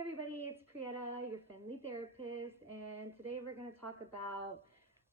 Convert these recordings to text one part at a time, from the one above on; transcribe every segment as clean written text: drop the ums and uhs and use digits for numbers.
Hi everybody, it's Prieta, your friendly therapist, and today we're going to talk about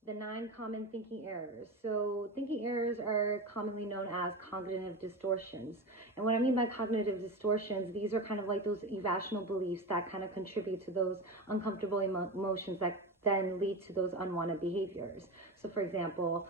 the 9 common thinking errors. So thinking errors are commonly known as cognitive distortions. And what I mean by cognitive distortions, these are kind of like those irrational beliefs that kind of contribute to those uncomfortable emotions that then lead to those unwanted behaviors. So for example,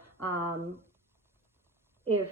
if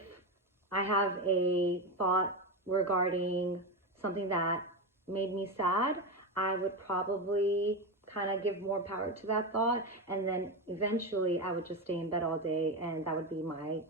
I have a thought regarding something that made me sad, I would probably kind of give more power to that thought, and then eventually I would just stay in bed all day, and that would be my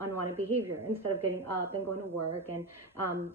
unwanted behavior instead of getting up and going to work and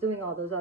doing all those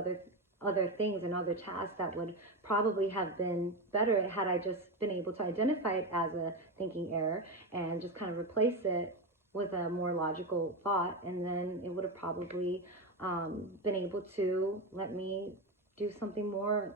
other things and other tasks that would probably have been better had I just been able to identify it as a thinking error and just kind of replace it with a more logical thought, and then it would have probably been able to let me do something more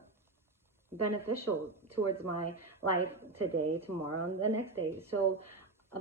beneficial towards my life today, tomorrow, and the next day. So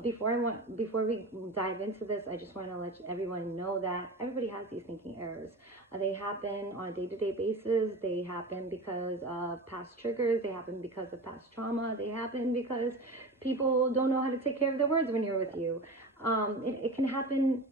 before we dive into this, I just want to let everyone know that everybody has these thinking errors. They happen on a day-to-day basis. They happen because of past triggers. They happen because of past trauma. They happen because people don't know how to take care of their words when you're with you. It can happen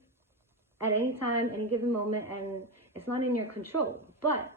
at any time, any given moment, and it's not in your control. But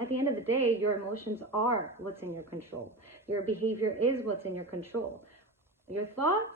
at the end of the day, your emotions are what's in your control. Your behavior is what's in your control. Your thoughts,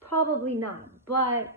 probably not. But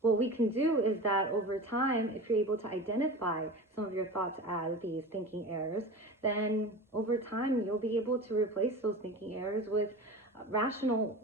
what we can do is that over time, if you're able to identify some of your thoughts as these thinking errors, then over time, you'll be able to replace those thinking errors with rational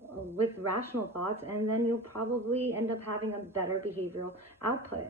thoughts, and then you'll probably end up having a better behavioral output.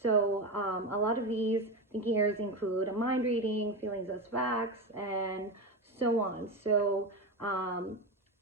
So a lot of these thinking errors include a mind reading, feelings as facts, and so on. So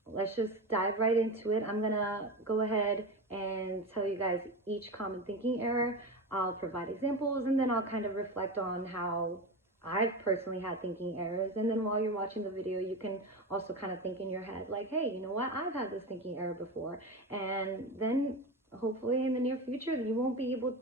let's just dive right into it. I'm gonna go ahead and tell you guys each common thinking error. I'll provide examples, and then I'll kind of reflect on how I've personally had thinking errors. And then while you're watching the video, you can also kind of think in your head like, hey, you know what? I've had this thinking error before. And then hopefully in the near future, you won't be able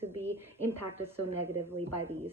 to be impacted so negatively by these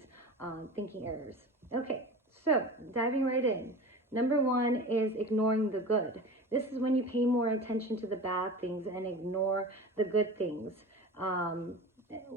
thinking errors. Okay, so diving right in. Number 1 is ignoring the good. This is when you pay more attention to the bad things and ignore the good things,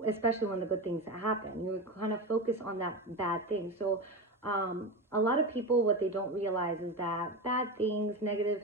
especially when the good things happen. You kind of focus on that bad thing. So a lot of people, what they don't realize is that bad things, negative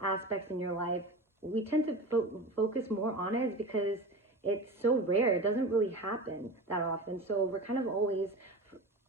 aspects in your life, we tend to focus more on it because it's so rare. It doesn't really happen that often. So we're kind of always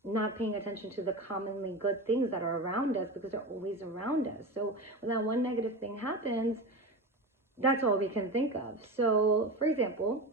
not paying attention to the commonly good things that are around us because they're always around us. So when that one negative thing happens, that's all we can think of. So for example,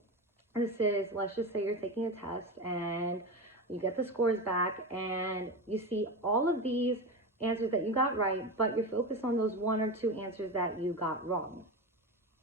let's just say you're taking a test and you get the scores back and you see all of these answers that you got right, but you're focused on those 1 or 2 answers that you got wrong.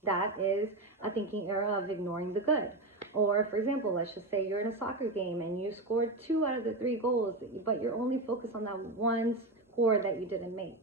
That is a thinking error of ignoring the good. Or for example, let's just say you're in a soccer game and you scored 2 out of the 3 goals, but you're only focused on that one score that you didn't make.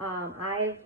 I've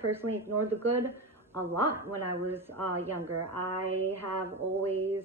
personally ignored the good a lot when I was younger. I have always,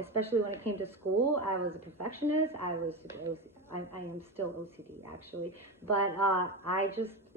especially when it came to school, I was a perfectionist. I am still OCD actually, but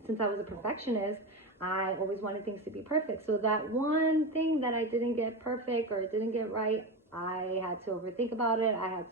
since I was a perfectionist, I always wanted things to be perfect. So that one thing that I didn't get perfect or didn't get right, I had to overthink about it. I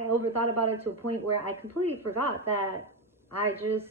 overthought about it to a point where I completely forgot that I just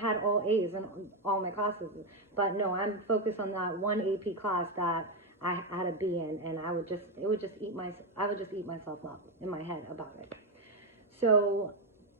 had all A's in all my classes. But no, I'm focused on that one AP class that I had a B in, and I would just eat myself up in my head about it. So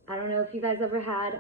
I don't know if you guys ever had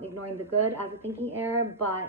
ignoring the good as a thinking error, but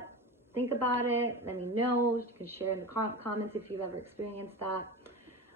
think about it. Let me know. You can share in the comments if you've ever experienced that.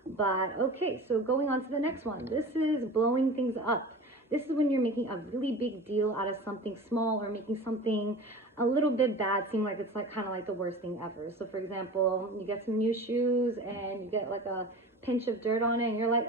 But okay, so going on to the next one. This is blowing things up. This is when you're making a really big deal out of something small or making something a little bit bad seem like it's like kind of like the worst thing ever. So for example, you get some new shoes and you get like a pinch of dirt on it and you're like,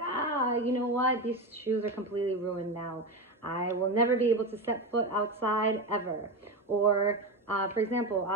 you know what? These shoes are completely ruined now. I will never be able to set foot outside ever. Or for example,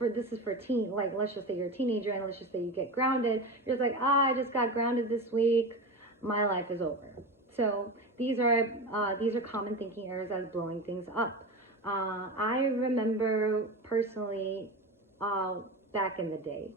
this is for teen, like let's just say you're a teenager and let's just say you get grounded. You're just like, I just got grounded this week. My life is over. So these are common thinking errors as blowing things up. I remember personally, back in the day,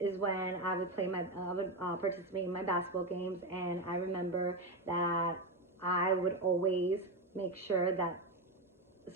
is when I would participate in my basketball games, and I remember that I would always make sure that,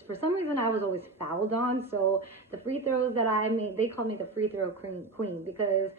for some reason, I was always fouled on. So the free throws that I made, they called me the free throw queen, because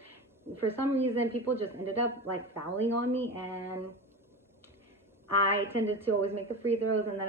for some reason people just ended up like fouling on me, and I tended to always make the free throws, and then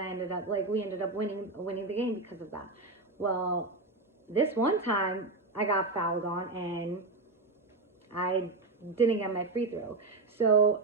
we ended up winning the game because of that. Well, this one time I got fouled on and I didn't get my free throw. So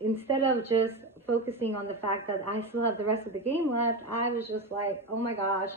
instead of just focusing on the fact that I still have the rest of the game left, I was just like, oh my gosh,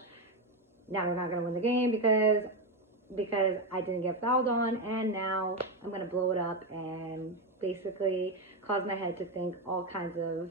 now we're not going to win the game because I didn't get fouled on, and now I'm going to blow it up and basically cause my head to think all kinds of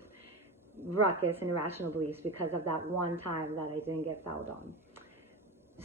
ruckus and irrational beliefs because of that one time that I didn't get fouled on.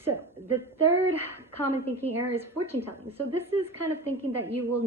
So the third common thinking error is fortune telling. So this is kind of thinking that you will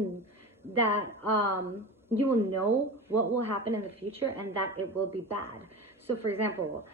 know what will happen in the future and that it will be bad. So for example,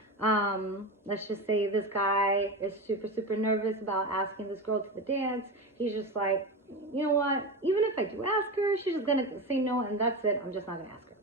let's just say this guy is super nervous about asking this girl to the dance. He's just like, you know what, even if I do ask her, she's just gonna say no, and that's it, I'm just not gonna ask her.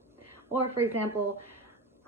Or for example,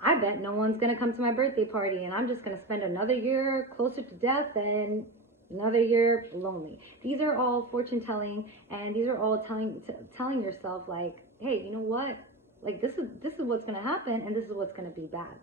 I bet no one's gonna come to my birthday party, and I'm just gonna spend another year closer to death and another year lonely. These are all fortune telling, and these are all telling yourself like, hey, you know what, like this is what's gonna happen, and this is what's gonna be bad,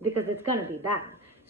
because it's gonna be bad.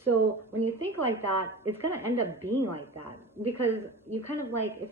So when you think like that, it's gonna end up being like that, because you kind of like,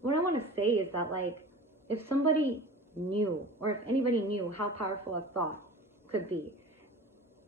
what I want to say is that, like, if somebody knew, or if anybody knew how powerful a thought could be,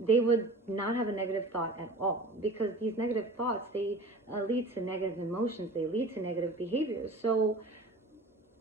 they would not have a negative thought at all, because these negative thoughts, they lead to negative emotions, they lead to negative behaviors. So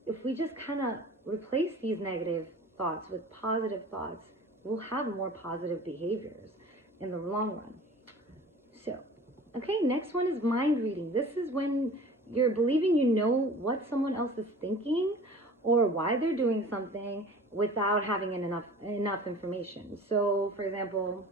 if we just kind of replace these negative thoughts with positive thoughts, we'll have more positive behaviors in the long run. So, okay, next one is mind reading. This is when you're believing you know what someone else is thinking or why they're doing something without having enough information. So, for example,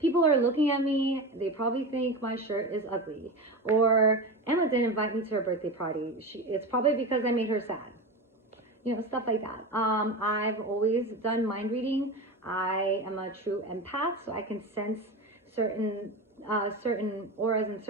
people are looking at me, they probably think my shirt is ugly, or Emma didn't invite me to her birthday party. It's probably because I made her sad. You know, stuff like that. I've always done mind reading. I am a true empath, so I can sense certain auras and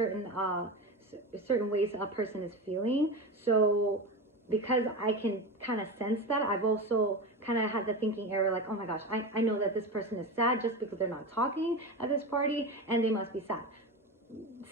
certain ways a person is feeling. So because I can kind of sense that, I've also kind of had the thinking error like, oh my gosh, I know that this person is sad just because they're not talking at this party, and they must be sad.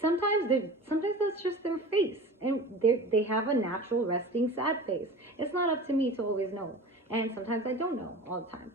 Sometimes that's just their face, and they have a natural resting sad face. It's not up to me to always know, and sometimes I don't know all the time.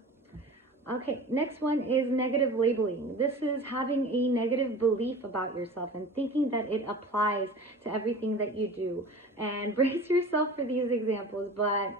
Okay, next one is negative labeling. This is having a negative belief about yourself and thinking that it applies to everything that you do. And brace yourself for these examples, but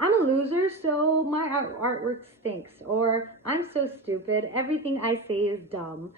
I'm a loser, so my artwork stinks. Or I'm so stupid, everything I say is dumb.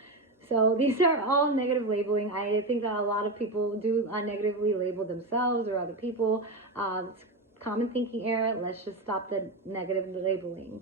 So these are all negative labeling. I think that a lot of people do negatively label themselves or other people. It's common thinking error. Let's just stop the negative labeling.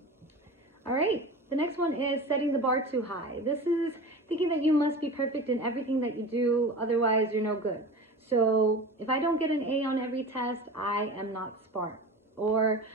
All right, the next one is setting the bar too high. This is thinking that you must be perfect in everything that you do, otherwise you're no good. So if I don't get an A on every test, I am not smart. Or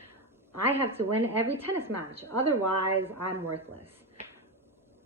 I have to win every tennis match, otherwise I'm worthless.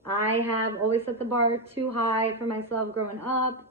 I have always set the bar too high for myself growing up,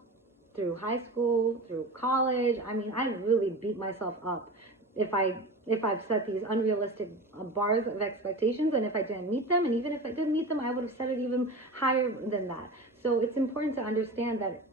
through high school, through college. I mean, I really beat myself up if I've set these unrealistic bars of expectations, and if I didn't meet them, and even if I did meet them, I would have set it even higher than that. So it's important to understand that,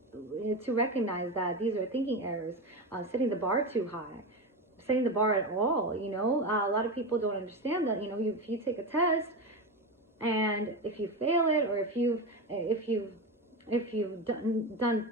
to recognize that these are thinking errors, setting the bar too high, setting the bar at all. You know, a lot of people don't understand that. You know, if you take a test, and if you fail it, or if you've done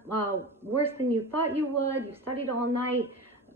worse than you thought you would, you studied all night,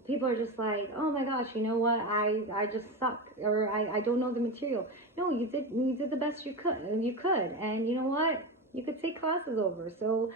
people are just like, oh my gosh, you know what, I just suck, or I don't know the material. No, you did the best you could, and you know what, you could take classes over. So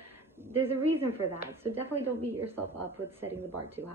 there's a reason for that. So definitely don't beat yourself up with setting the bar too high.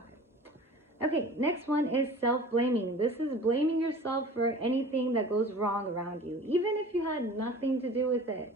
Okay, next one is self-blaming. This is blaming yourself for anything that goes wrong around you, even if you had nothing to do with it.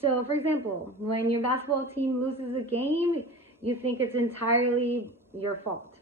So, for example, when your basketball team loses a game, you think it's entirely your fault.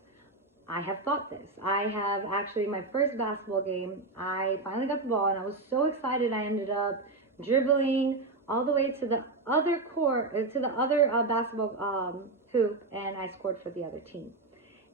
I have thought this. I have actually, my first basketball game, I finally got the ball and I was so excited. I ended up dribbling all the way to the other court, to the other basketball hoop, and I scored for the other team.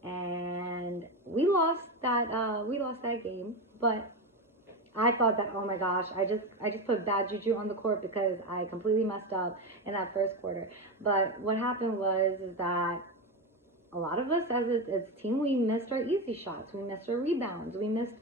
And we lost that game, but I thought that, oh my gosh, I just put bad juju on the court because I completely messed up in that first quarter. But what happened was is that a lot of us as a team, we missed our easy shots, we missed our rebounds, we missed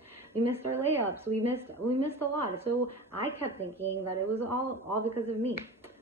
our layups, we missed a lot. So I kept thinking that it was all because of me,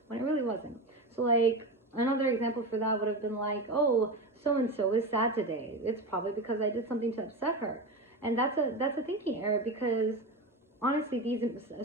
when it really wasn't. So like another example for that would have been like, oh, so and so is sad today. It's probably because I did something to upset her. And that's a thinking error, because honestly, these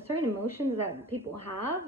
certain emotions that people have,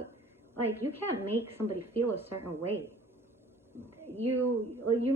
like, you can't make somebody feel a certain way. You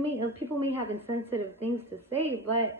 may, people may have insensitive things to say, but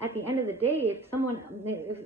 at the end of the day, if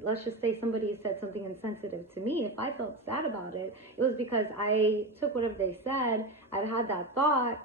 let's just say somebody said something insensitive to me, if I felt sad about it, it was because I took whatever they said, I've had that thought,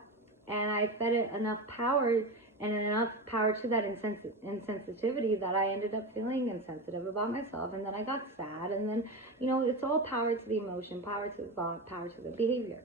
and I fed it enough power to that insensitivity that I ended up feeling insensitive about myself, and then I got sad, and then, it's all power to the emotion, power to the thought, power to the behavior.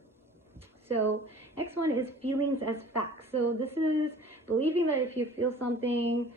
So next one is feelings as facts. So this is believing that if you feel something,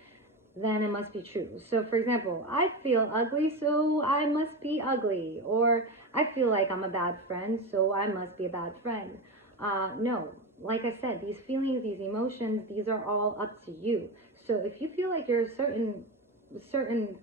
then it must be true. So for example, I feel ugly, so I must be ugly. Or I feel like I'm a bad friend, so I must be a bad friend. No, like I said, these feelings, these emotions, these are all up to you. So if you feel like you're a certain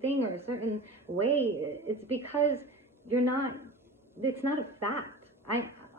thing or a certain way, it's because it's not a fact.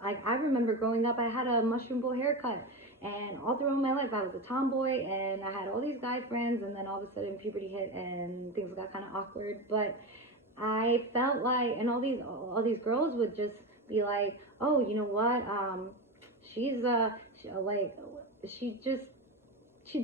I remember growing up, I had a mushroom bowl haircut, and all throughout my life I was a tomboy, and I had all these guy friends, and then all of a sudden puberty hit and things got kind of awkward. But I felt like, and all these girls would just be like, oh, you know what,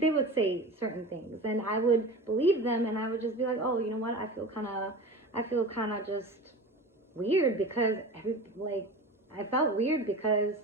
they would say certain things, and I would believe them, and I would just be like, oh, you know what, I feel kind of just weird because I felt weird because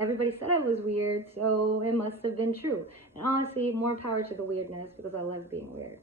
everybody said I was weird, so it must have been true. And honestly, more power to the weirdness, because I love being weird.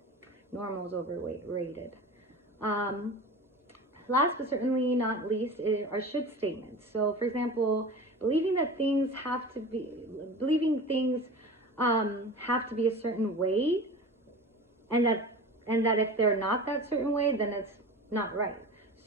Normal is overrated. Last but certainly not least are should statements. So, for example, believing things have to be a certain way, and that if they're not that certain way, then it's not right.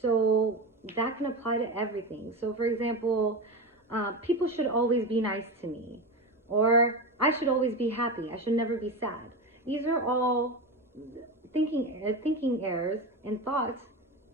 So that can apply to everything. So for example, people should always be nice to me, or I should always be happy, I should never be sad. These are all thinking errors and thoughts,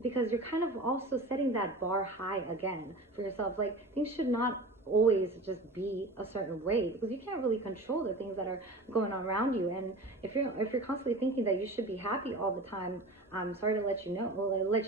because you're kind of also setting that bar high again for yourself. Like, things should not always just be a certain way, because you can't really control the things that are going on around you. And if you're constantly thinking that you should be happy all the time, I'm sorry to let you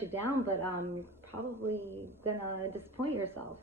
down, but probably gonna disappoint yourself.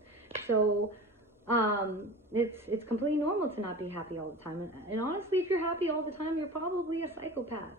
So it's completely normal to not be happy all the time. And honestly, if you're happy all the time, you're probably a psychopath,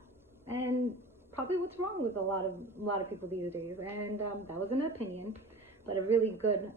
and probably what's wrong with a lot of people these days. And that was an opinion, but a really good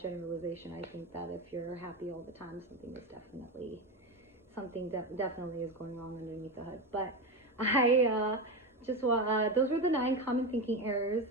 generalization. I think that if you're happy all the time, something definitely is going wrong underneath the hood. But those were the 9 common thinking errors.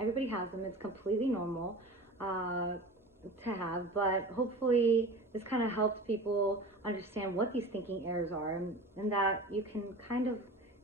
Everybody has them. It's completely normal to have, but hopefully this kind of helped people understand what these thinking errors are, and that you can kind of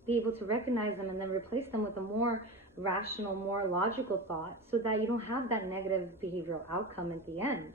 be able to recognize them and then replace them with a more rational, more logical thought, so that you don't have that negative behavioral outcome at the end.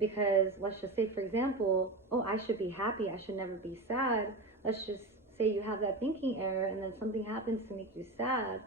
Because let's just say, for example, oh, I should be happy, I should never be sad. Let's just say you have that thinking error, and then something happens to make you sad.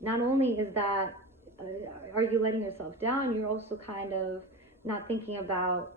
Not only is that are you letting yourself down, you're also kind of not thinking about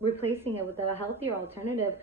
replacing it with a healthier alternative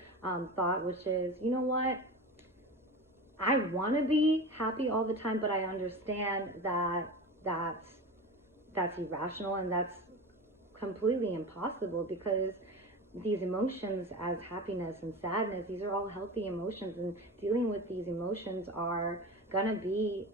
thought, which is, you know what, I want to be happy all the time, but I understand that that's irrational, and that's completely impossible, because these emotions as happiness and sadness. These are all healthy emotions, and dealing with these emotions are gonna be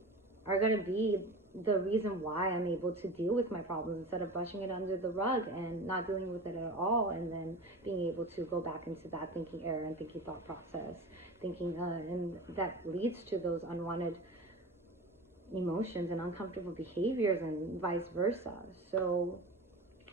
the reason why I'm able to deal with my problems instead of brushing it under the rug and not dealing with it at all, and then being able to go back into that thinking error and thinking thought process, and that leads to those unwanted emotions and uncomfortable behaviors and vice versa. So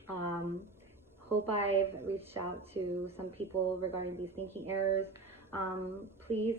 hope I've reached out to some people regarding these thinking errors. Please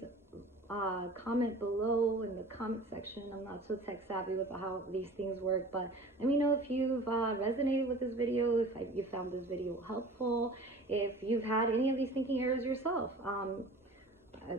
comment below in the comment section. I'm not so tech savvy with how these things work, but let me know if you've resonated with this video, if you found this video helpful, if you've had any of these thinking errors yourself.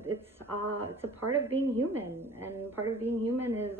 It's a part of being human, and part of being human is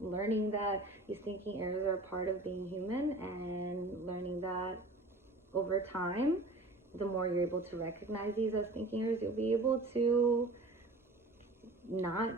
learning that these thinking errors are part of being human, and learning that over time, the more you're able to recognize these as thinking errors, you'll be able to not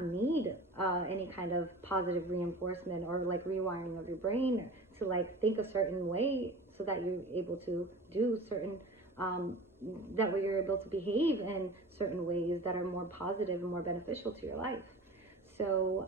need any kind of positive reinforcement or like rewiring of your brain to like think a certain way, so that you're able to do certain that way you're able to behave in certain ways that are more positive and more beneficial to your life. So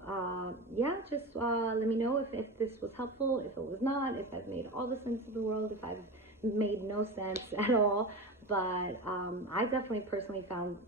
yeah, just let me know if this was helpful, if it was not, if I've made all the sense of the world, if I've made no sense at all. But I definitely personally found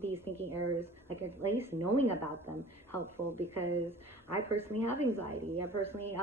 these thinking errors, like at least knowing about them, helpful, because I personally have anxiety. I personally,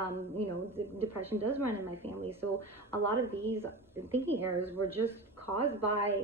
depression does run in my family. So a lot of these thinking errors were just caused by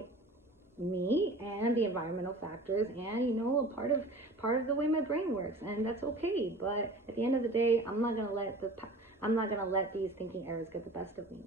me and the environmental factors, and part of the way my brain works, and that's okay. But at the end of the day, I'm not gonna let these thinking errors get the best of me.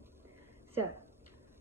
So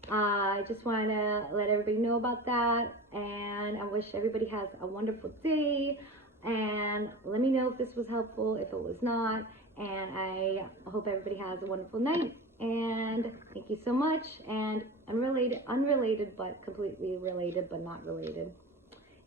I just want to let everybody know about that, and I wish everybody has a wonderful day, and let me know if this was helpful, if it was not, and I hope everybody has a wonderful night, and thank you so much. And unrelated but completely related but not related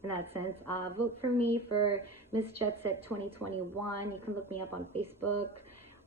in that sense, vote for me for Miss Jet Set 2021. You can look me up on Facebook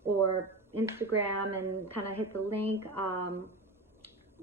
or Instagram and kind of hit the link.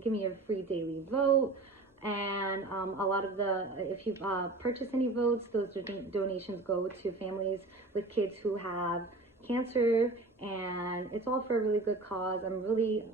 Give me a free daily vote, and a lot of if you purchase any votes, those donations go to families with kids who have cancer, and it's all for a really good cause. I'm really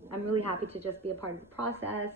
happy to just be a part of the process.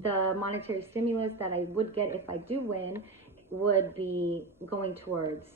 The monetary stimulus that I would get if I do win would be going towards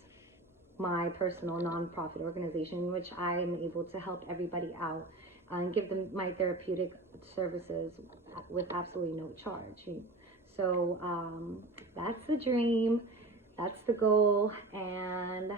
my personal nonprofit organization, in which I am able to help everybody out and give them my therapeutic services with absolutely no charge. So that's the dream, that's the goal, and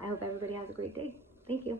I hope everybody has a great day. Thank you.